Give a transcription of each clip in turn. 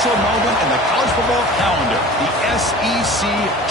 crucial moment in the college football calendar, the SEC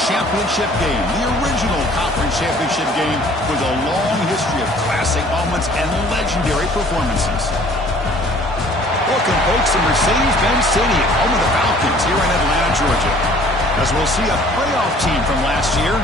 championship game, the original conference championship game with a long history of classic moments and legendary performances. Welcome, folks, to Mercedes-Benz Stadium, home of the Falcons here in Atlanta, Georgia, as we'll see a playoff team from last year,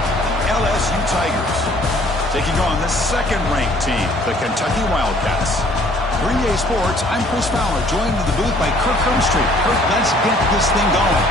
LSU Tigers, taking on the second-ranked team, the Kentucky Wildcats. For EA Sports, I'm Chris Fowler, joined in the booth by Kirk Hermstreet. Kirk, let's get this thing going.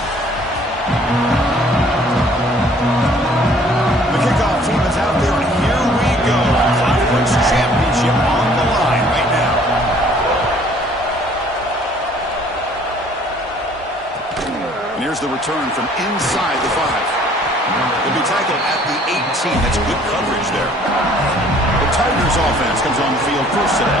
The return from inside the 5. He'll be tackled at the 18. That's good coverage there. The Tigers offense comes on the field first today.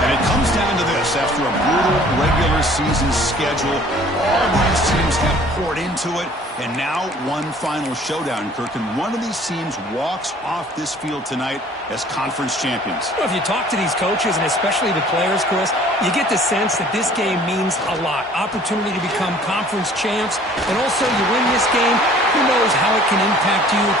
And it comes down to this. After a brutal regular season schedule, all these teams have poured into it. And now one final showdown, Kirk. And one of these teams walks off this field tonight as conference champions. Well, if you talk to these coaches, and especially the players, Chris, you get the sense that this game means a lot. Opportunity to become conference champs. And also, you win this game, who knows how it can impact you at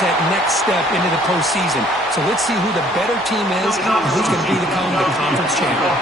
that next step into the postseason. So let's see who the better team is and who's going to become the conference champion.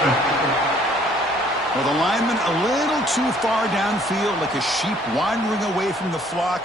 Well, the lineman a little too far downfield, like a sheep wandering away from the flock,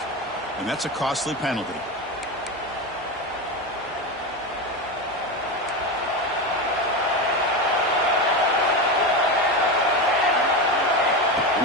and that's a costly penalty.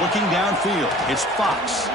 Looking downfield, it's Fox.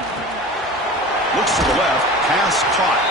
Looks to the left, pass caught.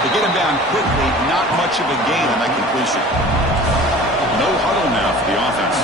To get him down quickly, not much of a gain on that completion. No huddle now for the offense.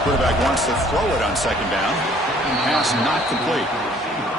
Quarterback wants to throw it on second down. Pass not complete.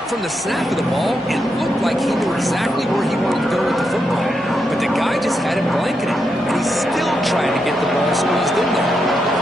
From the snap of the ball, it looked like he knew exactly where he wanted to go with the football. But the guy just had him blanketed, and he's still trying to get the ball squeezed in there.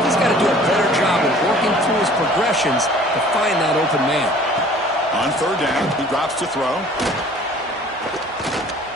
He's got to do a better job of working through his progressions to find that open man. On third down, he drops to throw.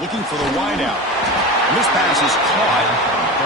Looking for the wideout. And this pass is caught.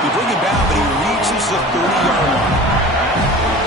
They bring it down, but he reaches the 30-yard line.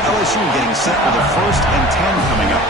LSU getting set for the 1st and 10 coming up.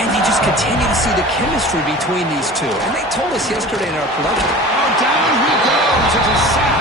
And you just continue to see the chemistry between these two. And they told us yesterday in our production. Oh, down he goes. It's a sack.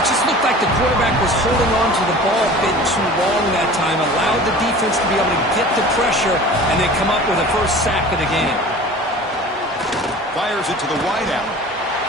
It just looked like the quarterback was holding on to the ball a bit too long that time, allowed the defense to be able to get the pressure, and they come up with a first sack of the game. Fires it to the wideout.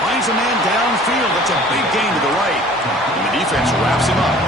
Finds a man downfield. That's a big gain to the right. And the defense wraps him up.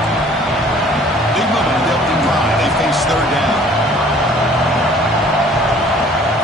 Big moment in the opening drive. They face third down.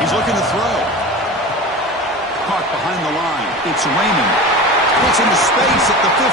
He's looking to throw. Caught behind the line. It's Raymond. Puts into space at the 50.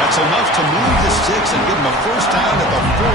That's enough to move the sticks and give him a first down at the 41.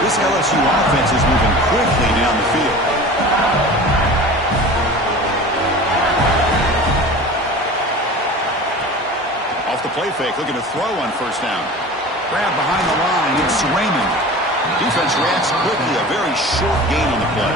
This LSU offense is moving quickly down the field. Off the play fake, looking to throw on first down. Grab behind the line. It's Raymond. Defense reacts quickly. A very short gain on the play.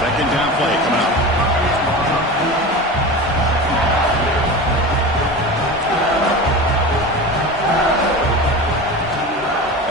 Second down play coming up.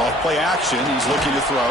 Off play action. He's looking to throw.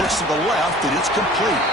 Looks to the left, and it's complete.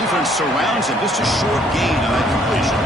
Defense surrounds him. Just a short gain on that completion.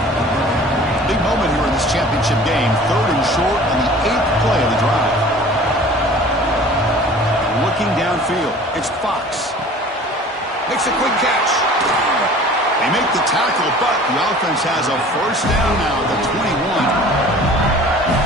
Big moment here in this championship game. 3rd and short on the 8th play of the drive. Looking downfield. It's Fox. Makes a quick catch. They make the tackle, but the offense has a first down now at the 21.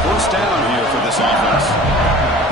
First down here for this offense.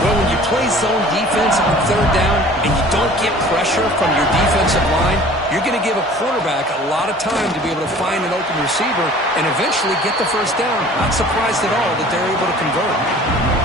Well, when you play zone defense on third down and you don't get pressure from your defensive line, you're going to give a quarterback a lot of time to be able to find an open receiver and eventually get the first down. Not surprised at all that they're able to convert.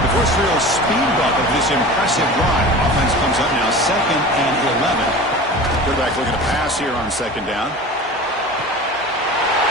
The first real speed bump of this impressive drive. Offense comes up now 2nd and 11. Quarterback looking to pass here on second down.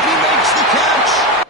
He makes the catch.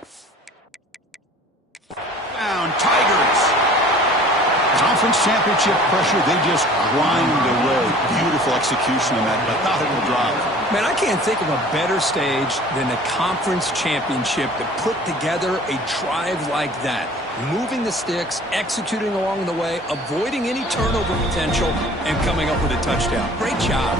Conference championship pressure, they just grind away. Beautiful execution on that methodical drive. Man, I can't think of a better stage than the conference championship to put together a drive like that. Moving the sticks, executing along the way, avoiding any turnover potential, and coming up with a touchdown. Great job.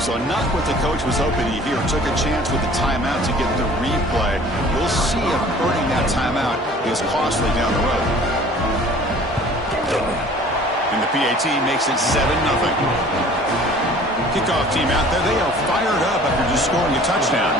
So not what the coach was hoping to hear. Took a chance with the timeout to get the replay. We'll see if burning that timeout is costly down the road. And the PAT makes it 7-0. Kickoff team out there. They are fired up after just scoring a touchdown.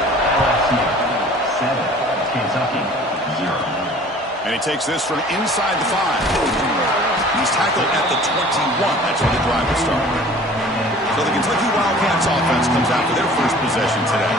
7, Kentucky, 0. And he takes this from inside the 5. He's tackled at the 21. That's where the drive will start. So the Kentucky Wildcats offense comes out for their first possession today.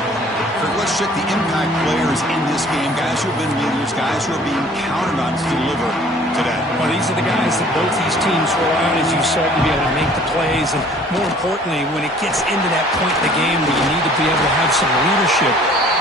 Kurt, let's check the impact players in this game. Guys who have been leaders, guys who are being counted on to deliver today. Well, these are the guys that both these teams rely on, as you said, to be able to make the plays. And more importantly, when it gets into that point in the game where you need to be able to have some leadership,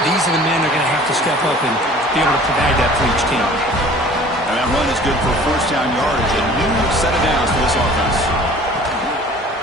these are the men that are going to have to step up and be able to provide that for each team. And that run is good for first down yardage. A new set of downs for this offense.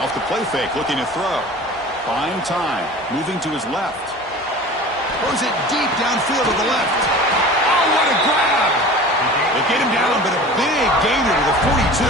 Off the play fake, looking to throw. Buying time, moving to his left. Throws it deep downfield to the left. Oh, what a grab! They get him down, but a big gainer to the 42.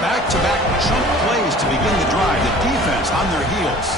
Back-to-back chunk plays to begin the drive. The defense on their heels.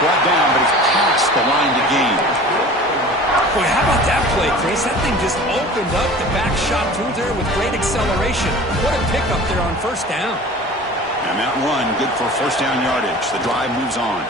Brought down, but it's past the line to gain. Boy, how about that play, Chris? That thing just opened up. The back shot through there with great acceleration. What a pickup there on first down. And that run, good for first down yardage. The drive moves on.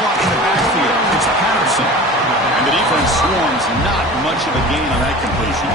Clock in the backfield. It's Patterson. And the defense swarms. Not much of a gain on that completion.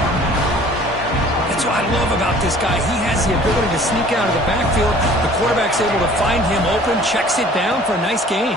That's what I love about this guy. He has the ability to sneak out of the backfield. The quarterback's able to find him open, checks it down for a nice gain.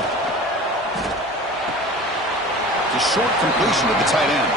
A short completion to the tight end.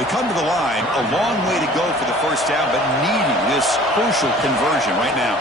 They come to the line, a long way to go for the first down, but needing this crucial conversion right now.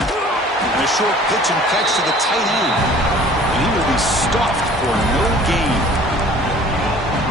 And a short pitch and catch to the tight end. And he will be stuffed for no gain.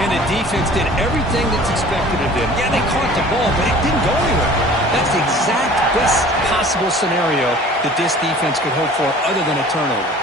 And the defense did everything that's expected of them. Yeah, they caught the ball, but it didn't go anywhere. That's the exact best possible scenario that this defense could hope for other than a turnover.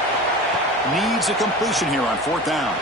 Needs a completion here on fourth down.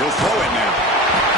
He'll throw it now.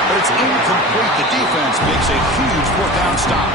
But it's incomplete. The defense makes a huge fourth down stop.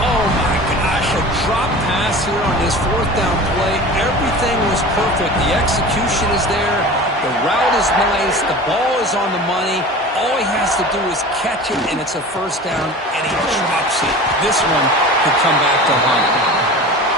Oh, my gosh. A drop pass here on this fourth down play. Everything was perfect. The execution is there. The route is nice. The ball is on the money. All he has to do is catch it, and it's a first down, and he drops it. This one could come back to haunt him.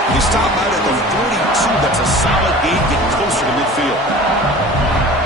They stop out at the 42. That's a solid gain, getting closer to midfield.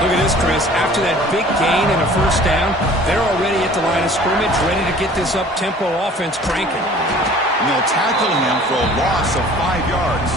Look at this, Chris. After that big gain and a first down, they're already at the line of scrimmage, ready to get this up-tempo offense cranking. And they'll tackle him for a loss of 5 yards.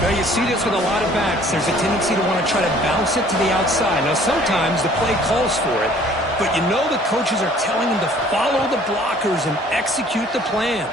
Now, you see this with a lot of backs. There's a tendency to want to try to bounce it to the outside. Now, sometimes the play calls for it, but you know the coaches are telling them to follow the blockers and execute the plan.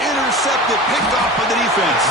Intercepted, picked off by the defense.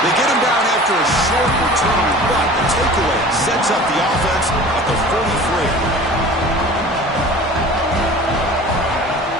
They get him down after a short return, but the takeaway sets up the offense at the 43.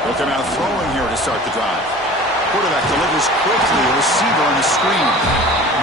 They'll come out throwing here to start the drive. Quarterback delivers quickly, a receiver on the screen.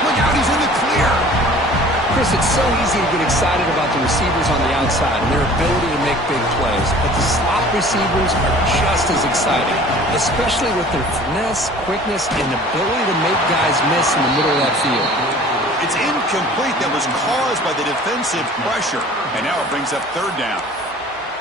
Look out, he's in the clear. Chris, it's so easy to get excited about the receivers on the outside and their ability to make big plays, but the slot receivers are just as exciting, especially with their finesse, quickness, and ability to make guys miss in the middle of that field. It's incomplete. That was caused by the defensive pressure, and now it brings up third down.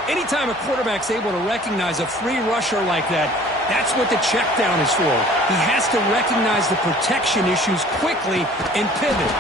Anytime a quarterback's able to recognize a free rusher like that, that's what the check down is for. He has to recognize the protection issues quickly and pivot.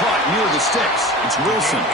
Caught near the sticks. It's Wilson.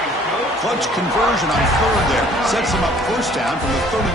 Clutch conversion on third there. Sets him up first down from the 31.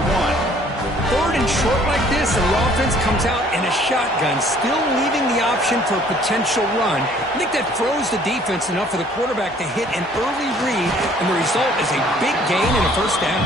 Third and short like this, and the offense comes out in a shotgun, still leaving the option for a potential run. I think that throws the defense enough for the quarterback to hit an early read, and the result is a big gain and a first down.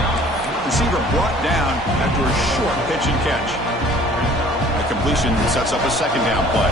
Receiver brought down after a short pitch and catch. A completion sets up a second down play.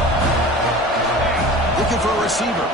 Looking for a receiver.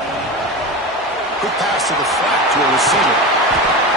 Quick pass to the flat to a receiver.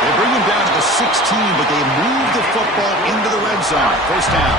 They bring him down to the 16, but they move the football into the red zone. First down.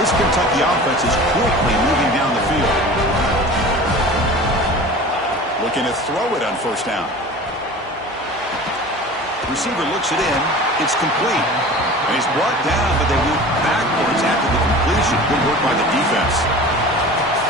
This Kentucky offense is quickly moving down the field. Looking to throw it on first down. Receiver looks it in. It's complete. And he's brought down, but they move backwards after the completion. Good work by the defense.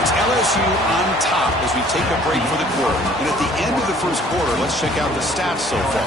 It's LSU on top as we take a break for the quarter. And at the end of the first quarter, let's check out the stats so far.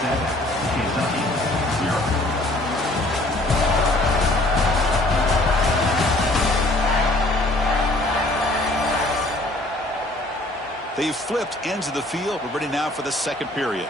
7, Kentucky 0. They've flipped ends of the field. We're ready now for the second period.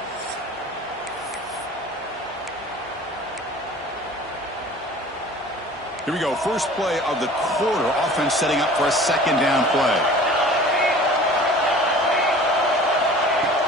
Here we go. First play of the quarter. Offense setting up for a second down play.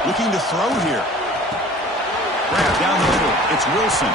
Looking to throw here. Grab down the middle. It's Wilson.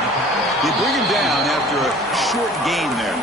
They bring him down after a short gain there.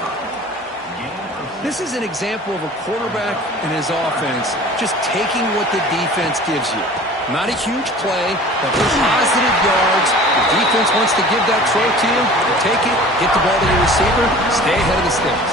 This is an example of a quarterback and his offense just taking what the defense gives you. Not a huge play, but positive yards. The defense wants to give that throw to you. You take it, get the ball to your receiver, stay ahead of the sticks.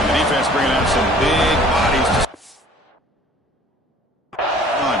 And the defense bringing out some big bodies to run.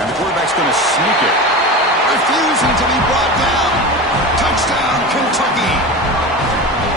And the quarterback's going to sneak it. Refusing to be brought down. Touchdown, Kentucky.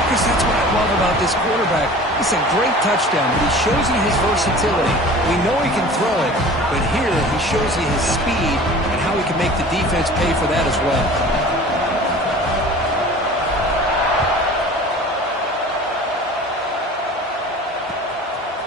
Because that's what I love about this quarterback. It's a great touchdown, but he shows you his versatility. We know he can throw it, but here he shows you his speed and how he can make the defense pay for that as well.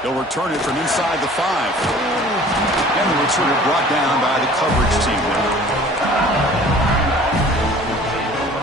They'll return it from inside the 5. And the returner brought down by the coverage team there.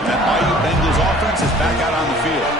That Bayou Bengals offense is back out on the field.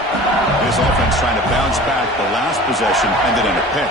This offense trying to bounce back. The last possession ended in a pick.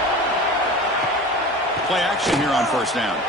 Play action here on first down.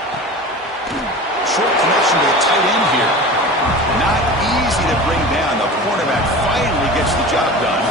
Short connection to the tight end here. Not easy to bring down. The cornerback finally gets the job done.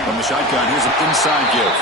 From the shotgun, here's an inside give.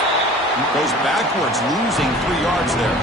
Goes backwards, losing 3 yards there.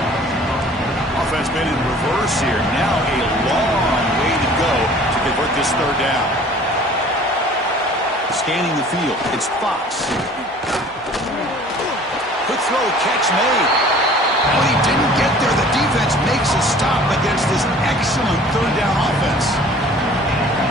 Offense been in reverse here. Now a long way to go to convert this third down. Scanning the field, it's Fox. Quick throw, catch made. But he didn't get there. The defense makes a stop against this excellent third down offense.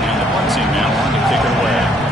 And the punt team now on to kick it away.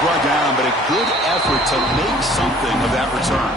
Brought down, but a good effort to make something of that return.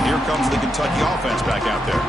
And here comes the Kentucky offense back out there.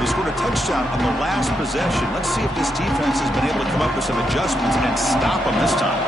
They scored a touchdown on the last possession. Let's see if this defense has been able to come up with some adjustments and stop them this time.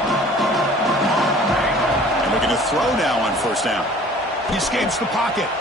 And looking to throw now on first down. He escapes the pocket.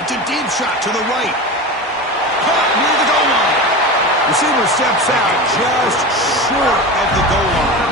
It's a deep shot to the right. Caught near the goal line. Receiver steps out just short of the goal line.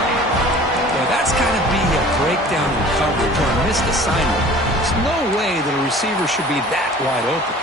That's got to be a breakdown in coverage or a missed assignment. There's no way that a receiver should be that wide open.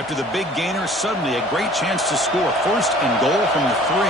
After the big gainer, suddenly a great chance to score. First and goal from the 3.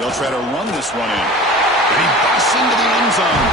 They'll try to run this one in. And he busts into the end zone.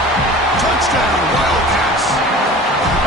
Touchdown, Wildcats.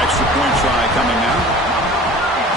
Extra point try coming now.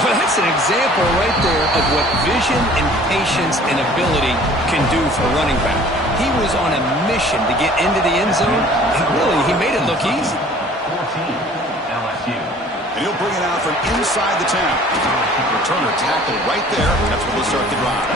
Well, that's an example right there of what vision and patience and ability can do for a running back. He was on a mission to get into the end zone, and really, he made it look easy. 14, LSU. And he'll bring it out from inside the 10. Returner tackled right there. That's where they'll start the drive.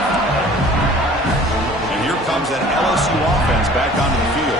And here comes that LSU offense back onto the field.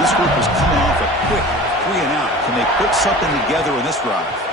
This group is coming off a quick 3 and out. Can they put something together in this drive?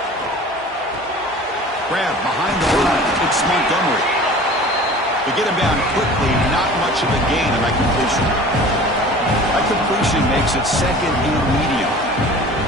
Grab behind the line. It's Montgomery. They get him down quickly. Not much of a gain on that completion. That completion makes it second and medium.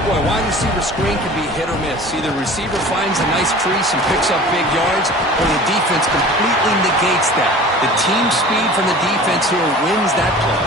Boy, wide receiver screen can be hit or miss. Either receiver finds a nice crease and picks up big yards, or the defense completely negates that. The team speed from the defense here wins that play.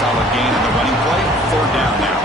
Solid gain in the running play. Third down now.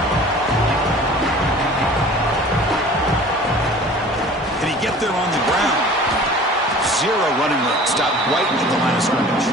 running room. Stop right at the line of scrimmage.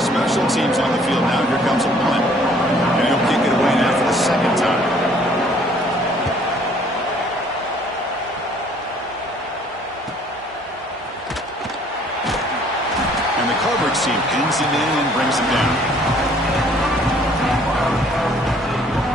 Special teams on the field now. Here comes a punt. And he'll kick it away now for the second time. And the coverage team pins him in and brings him down.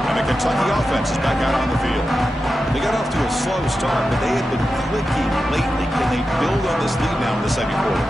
And the Kentucky offense is back out on the field. They got off to a slow start, but they have been clicking lately. Can they build on this lead now in the second quarter?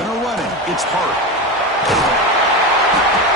Gonna run it. It's Hart.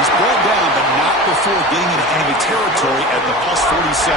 He's brought down, but not before getting into enemy territory at the plus 47.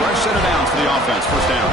Fresh set of downs for the offense. First down.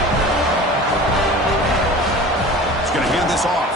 He's going to hand this off.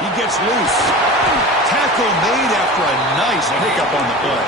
He gets loose. Tackle made after a nice pickup on the play.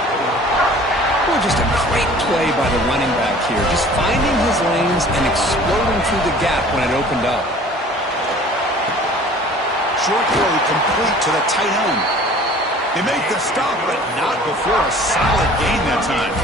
Well, just a great play by the running back here. Just finding his lanes and exploding through the gap when it opened up. Short throw complete to the tight end. They make the stop, but not before a solid gain that time.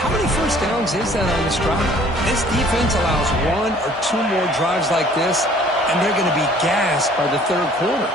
How many first downs is that on this drive? This defense allows one or two more drives like this, and they're going to be gassed by the third quarter.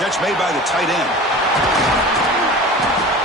Catch made by the tight end.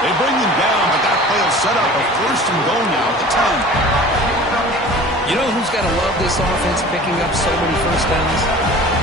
They bring him down, but that play will set up a first and goal now at the 10. You know who's got to love this offense picking up so many first downs?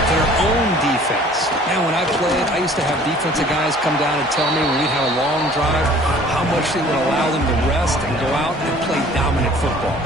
Their own defense. Man, when I played, I used to have defensive guys come down and tell me when we'd have a long drive how much they would allow them to rest and go out and play dominant football.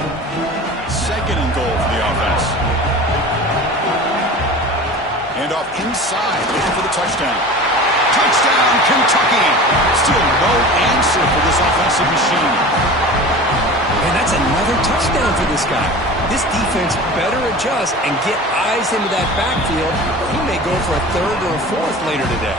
Second and goal for the offense. And off inside, looking for the touchdown. Touchdown, Kentucky! Still no answer for this offensive machine. And that's another touchdown for this guy. This defense better adjust and get eyes into that backfield, or he may go for a third or a fourth later today.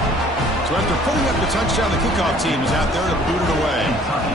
So after putting up the touchdown, the kickoff team is out there to boot it away. Kentucky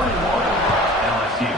21, LSU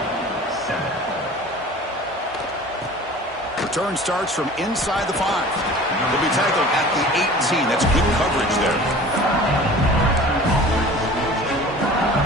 7. Return starts from inside the 5. They'll be tackled at the 18. That's good coverage there.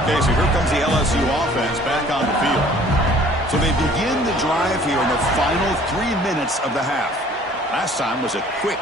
Okay, so here comes the LSU offense back on the field. So they begin the drive here in the final 3 minutes of the half. Last time was a quick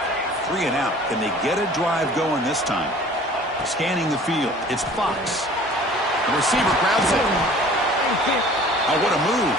3 and out. Can they get a drive going this time? Scanning the field, it's Fox. The receiver grabs it. Oh, what a move.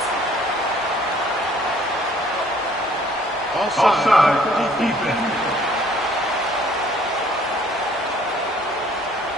Offside, defense.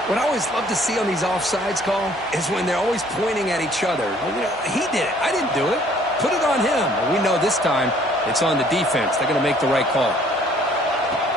What I always love to see on these offsides call is when they're always pointing at each other. You know, he did it. I didn't do it. Put it on him. We know this time it's on the defense. They're going to make the right call.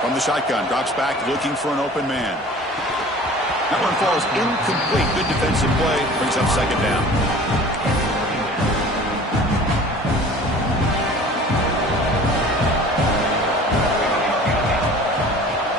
From the shotgun, drops back looking for an open man. That one falls incomplete. Good defensive play. Brings up second down.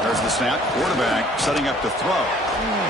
There's the snap. Quarterback setting up to throw.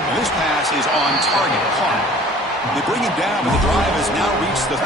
And this pass is on target. Caught. They bring him down, but the drive has now reached the 35.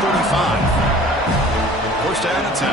First down and 10.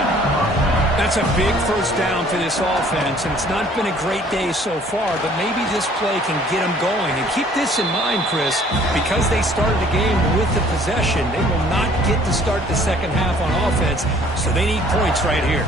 That's a big first down for this offense, and it's not been a great day so far, but maybe this play can get them going. And keep this in mind, Chris, because they started the game with the possession, they will not get to start the second half on offense, so they need points right here.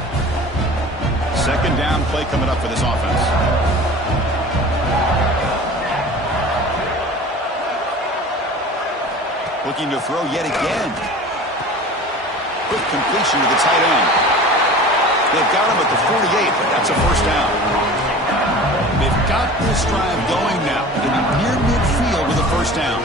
Second down play coming up for this offense. Looking to throw yet again. Quick completion to the tight end. They've got him at the 48, but that's a first down. They've got this drive going now. Getting near midfield with a first down.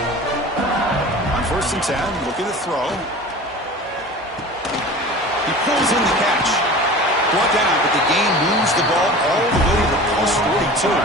On first and 10, looking to throw. He pulls in the catch. Brought down, but the game moves the ball all the way to the plus 42.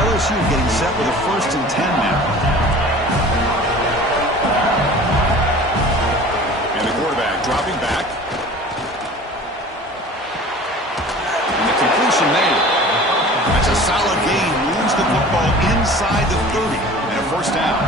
LSU getting set with a first and 10 now. And the quarterback dropping back. And the completion made. That's a solid gain. Moves the football inside the 30. And a first down.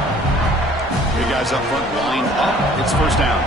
You guys up front lined up. It's first down.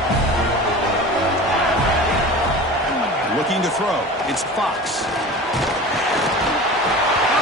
Looking to throw. It's Fox.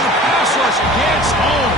The pass pass rush gets home.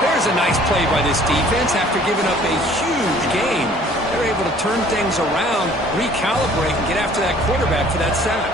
There's a nice play by this defense after giving up a huge gain. They're able to turn things around, recalibrate, and get after that quarterback for that sack.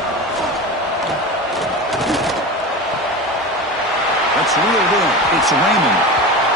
That's reeled in. It's Raymond.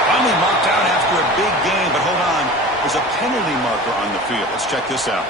Finally marked out after a big game, but hold on. There's a penalty marker on the field. Let's check this out.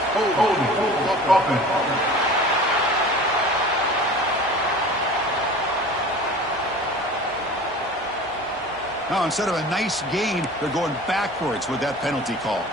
Now, instead of a nice gain, they're going backwards with that penalty call.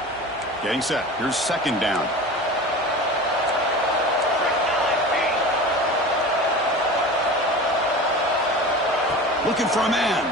Getting set. Here's second down. Looking for a man.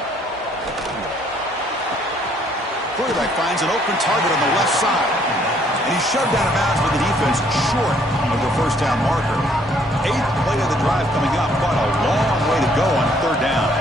Quarterback finds an open target on the left side. And he's shoved out of bounds with the defense short of the first down marker. 8th play of the drive coming up, but a long way to go on third down.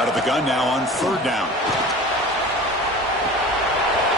Out of the gun now on third down.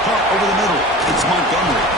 Caught over the middle. It's Montgomery.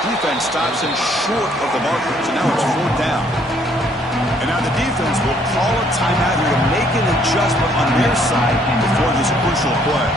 Defense stops him short of the markers, and now it's fourth down. And now the defense will call a timeout here to make an adjustment on their side before this crucial play.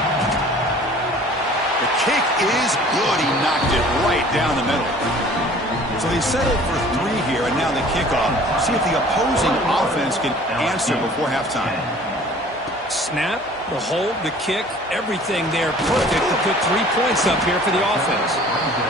The kick is good. He knocked it right down the middle. So they settled for 3 here, and now the kickoff. See if the opposing offense can answer before halftime. Snap, the hold, the kick, everything there perfect to put 3 points up here for the offense.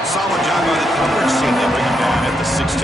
Solid job by the coverage team. They bring him down at the 16.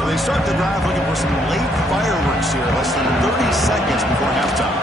So they start the drive looking for some late fireworks here, less than 30 seconds before halftime.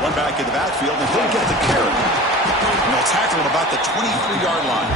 One back in the backfield, and he'll get the carry. And they'll tackle him about the 23-yard line.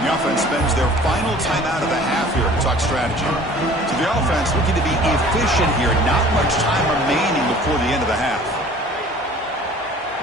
The offense spends their final timeout of the half here to talk strategy. So the offense looking to be efficient here. Not much time remaining before the end of the half.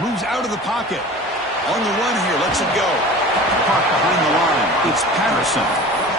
Moves out of the pocket. On the run here, lets it go. Caught behind the line. It's Patterson.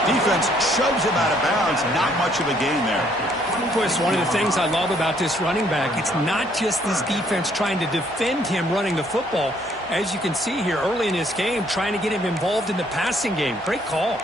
Defense shoves him out of bounds. Not much of a gain there. Chris, one of the things I love about this running back, it's not just this defense trying to defend him running the football. As you can see here early in this game, trying to get him involved in the passing game. Great call.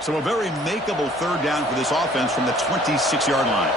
So a very makeable third down for this offense from the 26-yard line.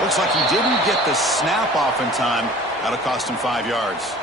Looks like he didn't get the snap off in time. That'll cost him 5 yards.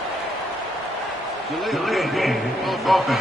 Delay game. Offense.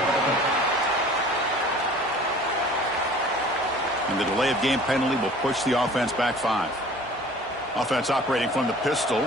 And the delay of game penalty will push the offense back 5. Offense operating from the pistol.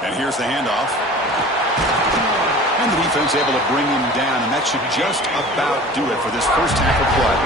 And here's the handoff. And the defense able to bring him down, and that should just about do it for this first half of play.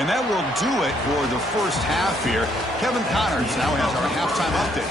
And that will do it for the first half here. Kevin Connors now has our halftime update.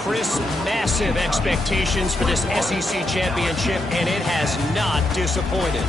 Chris, massive expectations for this SEC championship, and it has not disappointed.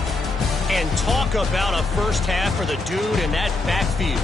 And talk about a first half for the dude in that backfield.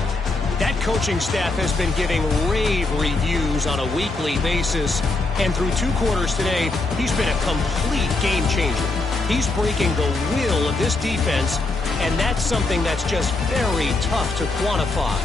That coaching staff has been giving rave reviews on a weekly basis. And through 2 quarters today, he's been a complete game changer. He's breaking the will of this defense, and that's something that's just very tough to quantify.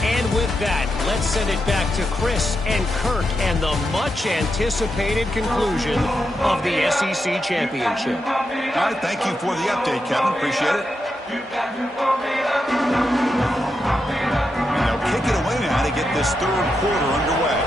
And with that, let's send it back to Chris and Kirk and the much-anticipated conclusion of the SEC championship. All right, thank you for the update, Kevin. Appreciate it. Kick it away now to get this third quarter underway.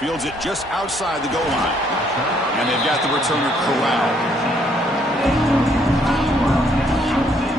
Fields it just outside the goal line. And they've got the returner corralled.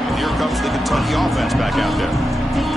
And here comes the Kentucky offense back out there.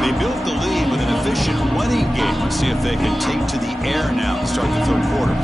They built the lead with an efficient running game. Let's see if they can take to the air now to start the third quarter.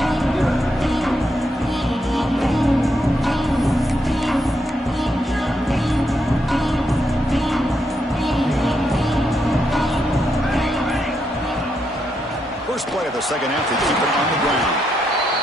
First play of the second half, they keep it on the ground.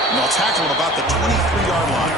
And they'll tackle him about the 23-yard line.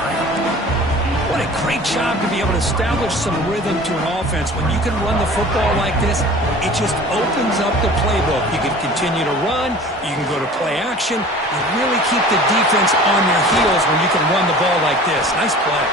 What a great job to be able to establish some rhythm to an offense. When you can run the football like this, it just opens up the playbook. You can continue to run. You can go to play action. You really keep the defense on their heels when you can run the ball like this. Nice play.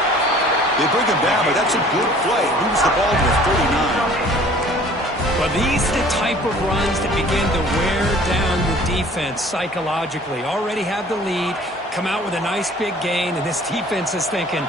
They bring him down, but that's a good play. Moves the ball to the 39. Well, these are the type of runs that begin to wear down the defense psychologically. Already have the lead, come out with a nice big gain, and this defense is thinking,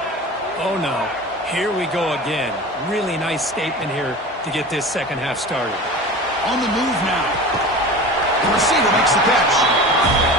oh no, here we go again. Really nice statement here to get this second half started. On the move now. The receiver makes the catch.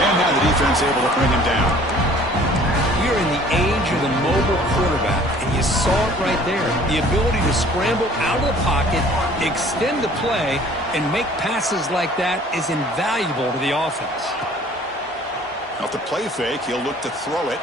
And now the defense able to bring him down. We are in the age of the mobile quarterback, and you saw it right there. The ability to scramble out of the pocket, extend the play, and make passes like that is invaluable to the offense. Off the play fake, he'll look to throw it.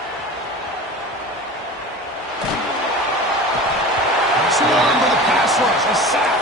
Swarmed with a pass rush, a sack.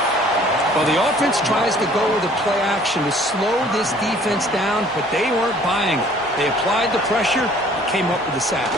Well, the offense tries to go with a play action to slow this defense down, but they weren't buying it. They applied the pressure and came up with a sack.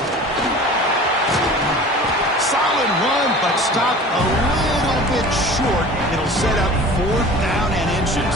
Solid run, but stopped a little bit short. It'll set up 4th down and inches.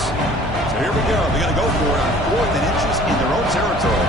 So here we go. They're going to go for it on 4th and inches in their own territory.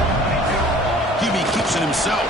QB keeps it himself.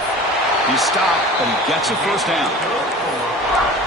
He stopped, but he gets a first down.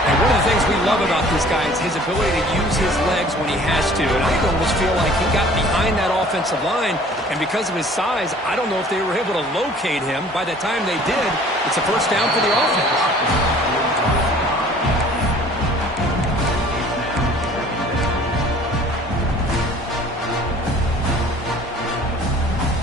And one of the things we love about this guy is his ability to use his legs when he has to. And I almost feel like he got behind that offensive line, and because of his size, I don't know if they were able to locate him. By the time they did, it's a first down for the offense.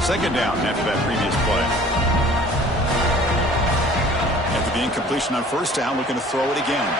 Second down after that previous play. After the incompletion on first down, looking to throw it again.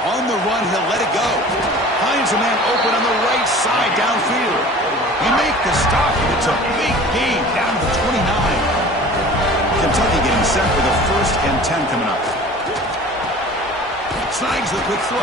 On the run, he'll let it go. Finds a man open on the right side downfield. He make the stop, and it's a big gain down to the 29. Kentucky getting set for the 1st and 10 coming up. Snags the quick throw.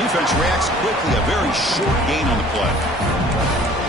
Defense reacts quickly, a very short gain on the play.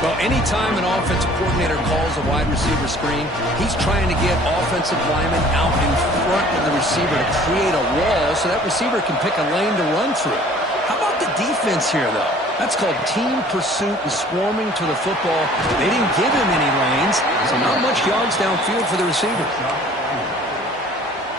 Well, anytime an offensive coordinator calls a wide receiver screen, he's trying to get offensive linemen out in front of the receiver to create a wall so that receiver can pick a lane to run through. How about the defense here, though? That's called team pursuit and swarming to the football. They didn't give him any lanes, so not much yards downfield for the receiver.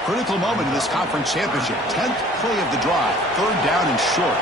Critical moment in this conference championship. 10th play of the drive. 3rd down and short.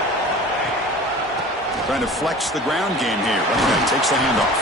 Trying to flex the ground game here. Running back takes the handoff.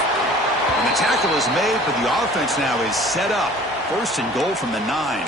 And the tackle is made, but the offense now is set up. 1st and goal from the 9.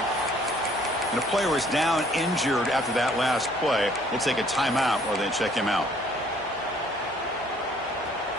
And a player is down injured after that last play. We'll take a timeout while they check him out.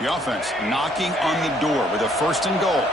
The offense knocking on the door with a 1st and goal.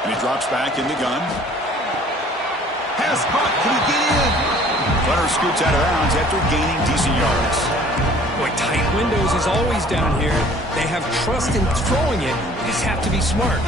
And he drops back in the gun. Pass caught. Can he get in? Runner scoots out of bounds after gaining decent yards. Boy, tight windows is always down here. They have trust in throwing it. They just have to be smart.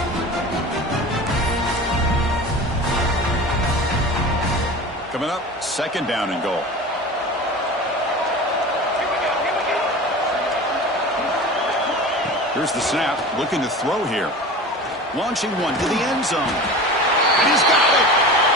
Coming up, 2nd down and goal. Here's the snap, looking to throw here. Launching one to the end zone. And he's got it!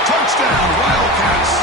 Touchdown, Wildcats!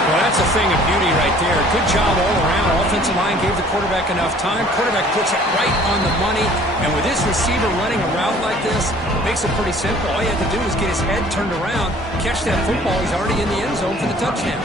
Well, that's a thing of beauty right there. Good job all around. Offensive line gave the quarterback enough time. Quarterback puts it right on the money. And with this receiver running a route like this, it makes it pretty simple. All you have to do is get his head turned around, catch that football. He's already in the end zone for the touchdown.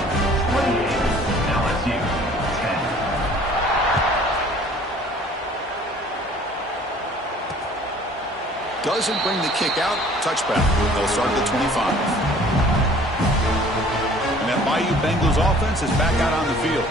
LSU 10. Doesn't bring the kick out. Touchback. They'll start at the 25. And that Bayou Bengals offense is back out on the field.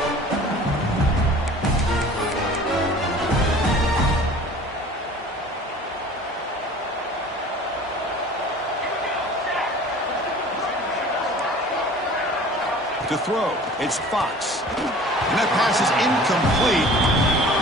To throw, it's Fox. And that pass is incomplete.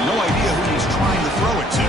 No idea who he's trying to throw it to.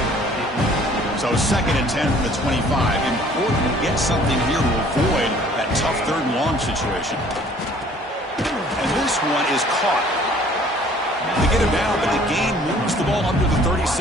So 2nd and 10 from the 25. Important to get something here to avoid that tough 3rd and long situation. And this one is caught. They get him down, but the gain moves the ball under the 36.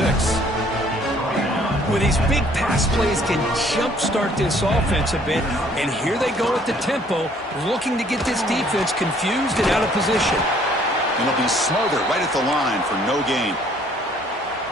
Well, these big pass plays can jumpstart this offense a bit, and here they go at the tempo, looking to get this defense confused and out of position. And it'll be smothered right at the line for no gain.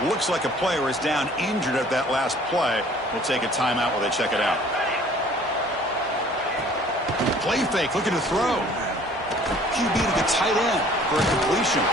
Looks like a player is down injured at that last play. We'll take a timeout while they check it out. Play fake, looking to throw. QB to the tight end for a completion.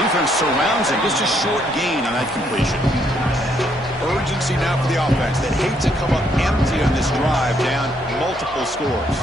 Defense surrounds him. Just a short gain on that completion. Urgency now for the offense. They hate to come up empty on this drive, down multiple scores.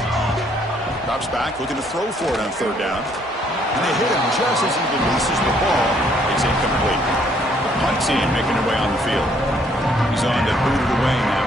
Drops back, looking to throw for it on third down. And they hit him just as he releases the ball. It's incomplete. The punt team making their way on the field. He's on to boot it away now.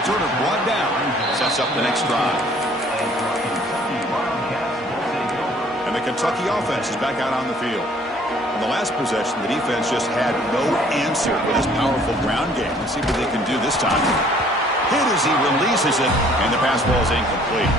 Returner brought down. Sets up the next drive. And the Kentucky offense is back out on the field. On the last possession, the defense just had no answer with his powerful ground game. Let's see what they can do this time. Hit as he releases it, and the pass ball is incomplete.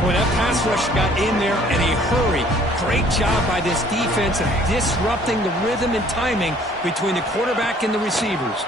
Boy, that pass rush got in there in a hurry. Great job by this defense of disrupting the rhythm and timing between the quarterback and the receivers.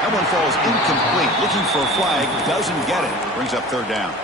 That one falls incomplete. Looking for a flag, doesn't get it. Brings up third down.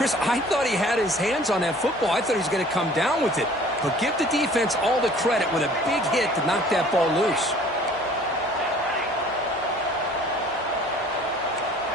Chris, I thought he had his hands on that football. I thought he was going to come down with it. But give the defense all the credit with a big hit to knock that ball loose.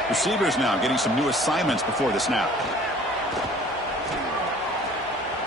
Receivers now getting some new assignments before the snap.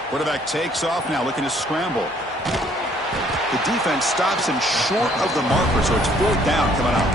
Quarterback takes off now, looking to scramble. The defense stops him short of the marker, so it's fourth down coming up.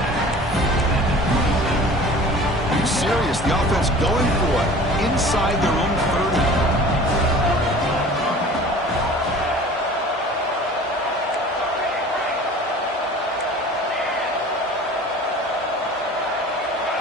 Are you serious? The offense going for it inside their own 30.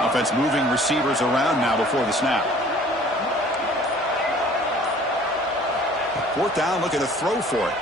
Offense moving receivers around now before the snap. Fourth down, looking to throw for it.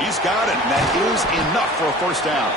He's got it, and that is enough for a first down.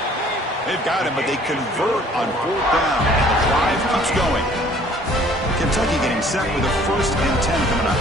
They've got him, but they convert on fourth down, and the drive keeps going. Kentucky getting set with a 1st and 10 coming up.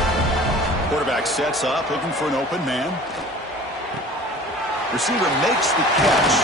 Quarterback sets up, looking for an open man. Receiver makes the catch.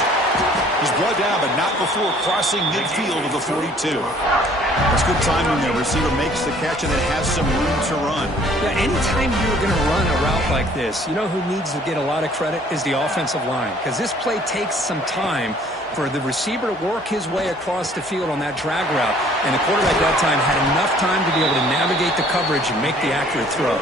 He's brought down, but not before crossing midfield of the 42. That's good timing there. Receiver makes the catch, and it has some room to run. Yeah, anytime you're going to run a route like this, you know who needs to get a lot of credit is the offensive line, because this play takes some time for the receiver to work his way across the field on that drag route, and the quarterback that time had enough time to be able to navigate the coverage and make the accurate throw.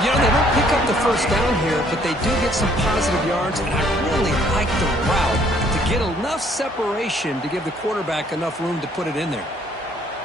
You know, they don't pick up the first down here, but they do get some positive yards, and I really like the route to get enough separation to give the quarterback enough room to put it in there.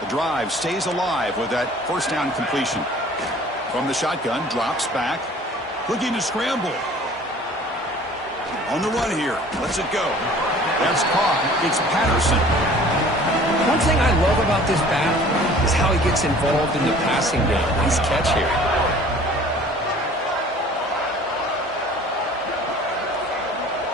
The drive stays alive with that first down completion. From the shotgun, drops back, looking to scramble. On the run here, lets it go. That's caught. It's Patterson. One thing I love about this back is how he gets involved in the passing game. Nice catch here.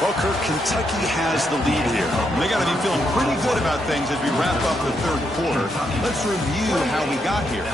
Well, Kirk, Kentucky has the lead here. They got to be feeling pretty good about things as we wrap up the third quarter. Let's review how we got here.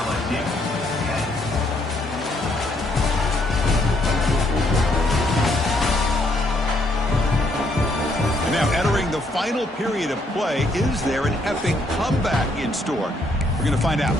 And now entering the final period of play, is there an epic comeback in store? We're going to find out.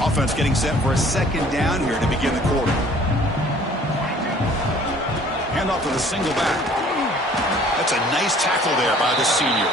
Offense getting set for a second down here to begin the quarter. Handoff to the single back. That's a nice tackle there by the senior.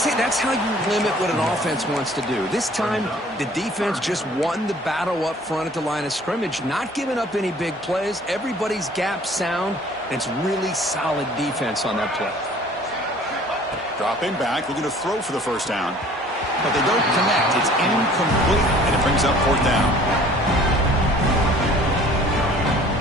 See, that's how you limit what an offense wants to do. This time, the defense just won the battle up front at the line of scrimmage, not giving up any big plays. Everybody's gap sound, and it's really solid defense on that play. Dropping back, looking to throw for the first down. But they don't connect. It's incomplete, and it brings up fourth down.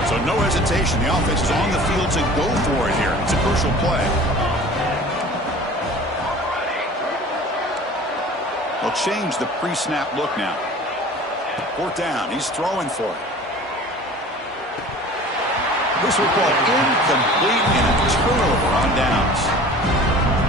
So no hesitation. The offense is on the field to go for it here. It's a crucial play. They'll change the pre-snap look now. Fourth down. He's throwing for it. this will call incomplete and a turnover on downs.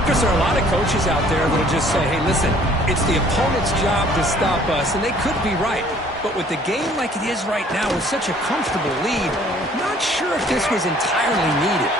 Because there are a lot of coaches out there that will just say, hey, listen, it's the opponent's job to stop us, and they could be right. But with the game like it is right now with such a comfortable lead, not sure if this was entirely needed.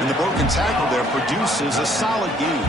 And the broken tackle there produces a solid gain.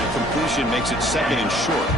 That completion makes it second and short.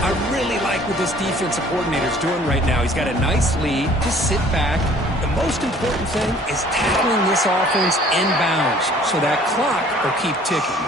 I really like what this defensive coordinator's doing right now. He's got a nice lead. Just sit back. The most important thing is tackling this offense inbounds so that clock will keep ticking.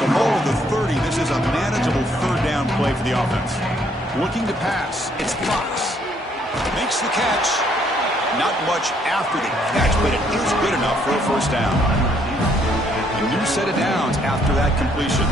So more of the 30. This is a manageable third down play for the offense. Looking to pass. It's Fox. Makes the catch. Not much after the catch, but it is good enough for a first down. A new set of downs after that completion.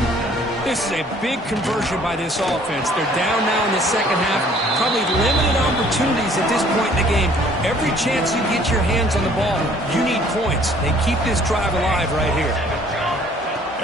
This is a big conversion by this offense. They're down now in the second half. Probably limited opportunities at this point in the game. Every chance you get your hands on the ball, you need points. They keep this drive alive right here.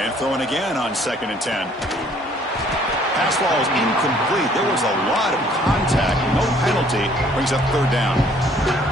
And throwing again on 2nd and 10. Pass ball is incomplete. There was a lot of contact. No penalty. Brings up third down.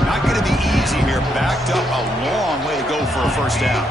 Not going to be easy here. Backed up a long way to go for a first down.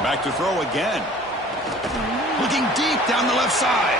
Back to throw again. Looking deep down the left side.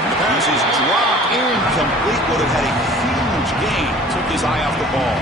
And the pass is dropped. Incomplete. Would have had a huge gain. Took his eye off the ball.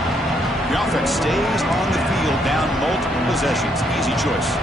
The offense stays on the field down multiple possessions. Easy choice.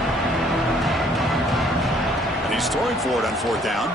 And he's throwing for it on 4th down.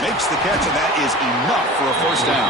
Makes the catch, and that is enough for a first down.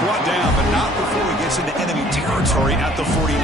Brought down, but not before he gets into enemy territory at the 49.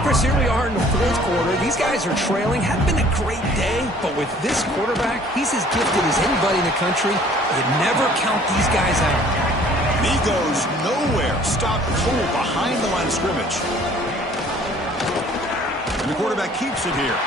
Chris, here we are in the 4th quarter. These guys are trailing. Hadn't been a great day, but with this quarterback, he's as gifted as anybody in the country. You never count these guys out. And he goes nowhere. Stopped cold behind the line of scrimmage. And the quarterback keeps it here.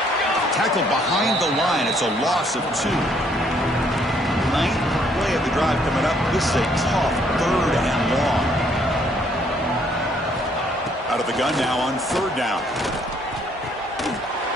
Tackled behind the line. It's a loss of 2. 9th play of the drive coming up. This is a tough 3rd and long. Out of the gun now on 3rd down.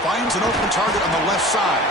Finds an open target on the left side.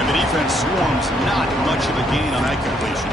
And the defense swarms. Not much of a gain on that completion.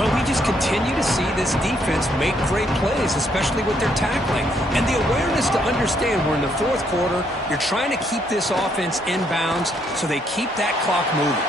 Well, we just continue to see this defense make great plays, especially with their tackling. And the awareness to understand we're in the 4th quarter, you're trying to keep this offense inbounds so they keep that clock moving.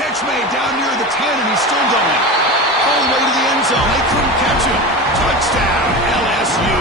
Catch made down near the 10, and he's still going. All the way to the end zone. They couldn't catch him. Touchdown, LSU.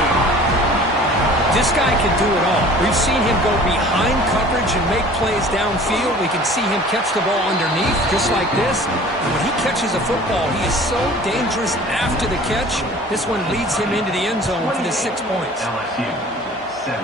This guy can do it all. We've seen him go behind coverage and make plays downfield. We can see him catch the ball underneath, just like this. And when he catches a football, he is so dangerous after the catch. This one leads him into the end zone for the 6 points. LSU 17.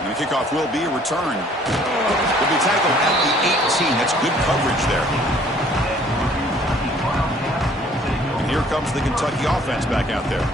And the kickoff will be a return. Will be tackled at the 18. That's good coverage there. And here comes the Kentucky offense back out there.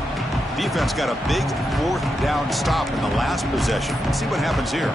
Defense got a big 4th down stop in the last possession. Let's see what happens here.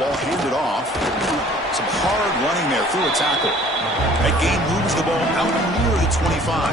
Ball handed off. Some hard running there through a tackle. That gain moves the ball out near the 25.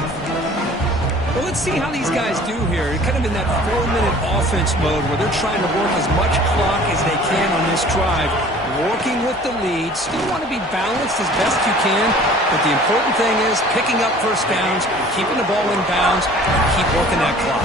Well, let's see how these guys do here. Kind of in that 4-minute offense mode where they're trying to work as much clock as they can on this drive. Working with the lead. Still want to be balanced as best you can. But the important thing is picking up first downs, keeping the ball in bounds, and keep working that clock.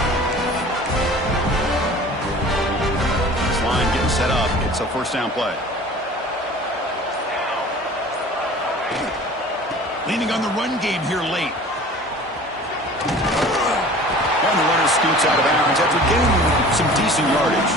This line getting set up. It's a first down play. Leaning on the run game here late. And the runner scoots out of bounds after gaining some decent yardage.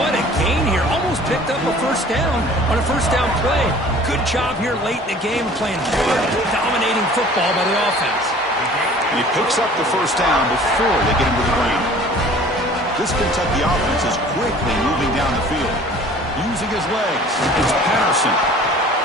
What a gain here. Almost picked up a first down on a first down play. Good job here late in the game playing hard, dominating football by the offense. And he picks up the first down before they get him to the ground. This Kentucky offense is quickly moving down the field. Using his legs. It's Patterson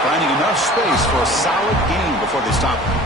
finding enough space for a solid gain before they stop him.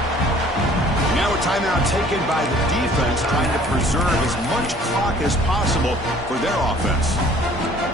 Now a timeout taken by the defense, trying to preserve as much clock as possible for their offense.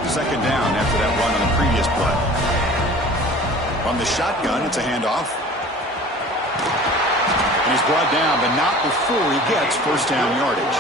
Second down after that run on the previous play. From the shotgun, it's a handoff. And he's brought down, but not before he gets first down yardage.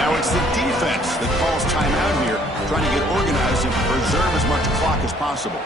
Now it's the defense that calls timeout here, trying to get organized and preserve as much clock as possible.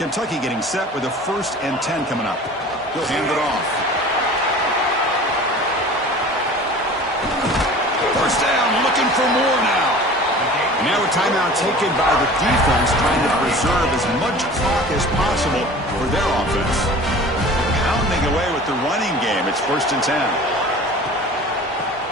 Kentucky getting set with a 1st and 10 coming up. He'll hand it off. First down, looking for more now. And now a timeout taken by the defense, trying to preserve as much clock as possible for their offense. Pounding away with the running game. It's 1st and 10.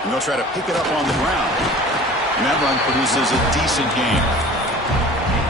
And they'll try to pick it up on the ground. And that run produces a decent gain.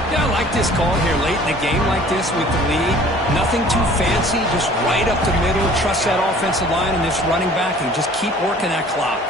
Yeah, I like this call here late in a game like this with the lead. Nothing too fancy, just right up the middle. Trust that offensive line and this running back and just keep working that clock.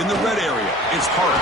In the red area, it's Hart.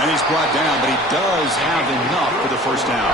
And he's brought down, but he does have enough for the 1st down.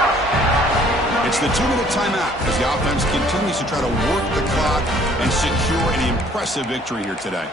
It's the 2-minute timeout as the offense continues to try to work the clock and secure an impressive victory here today.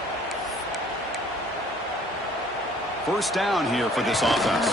1st down here for this offense.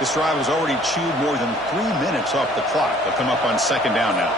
This drive has already chewed more than 3 minutes off the clock. They'll come up on 2nd down now.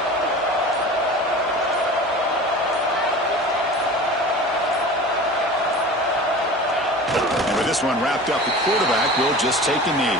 And with this one wrapped up, the quarterback will just take a knee.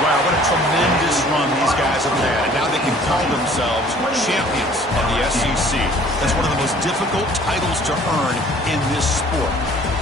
Wow, what a tremendous run these guys have had. And now they can call themselves champions of the SEC. That's one of the most difficult titles to earn in this sport.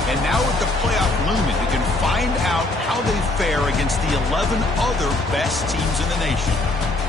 And now with the playoff looming, we can find out how they fare against the 11 other best teams in the nation.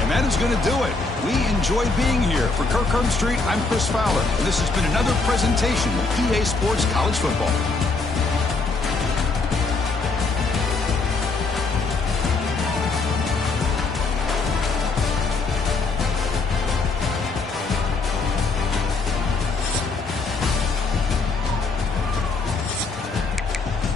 And that is going to do it. We enjoy being here. For Kirk Street, I'm Chris Fowler. And this has been another presentation of EA Sports College Football.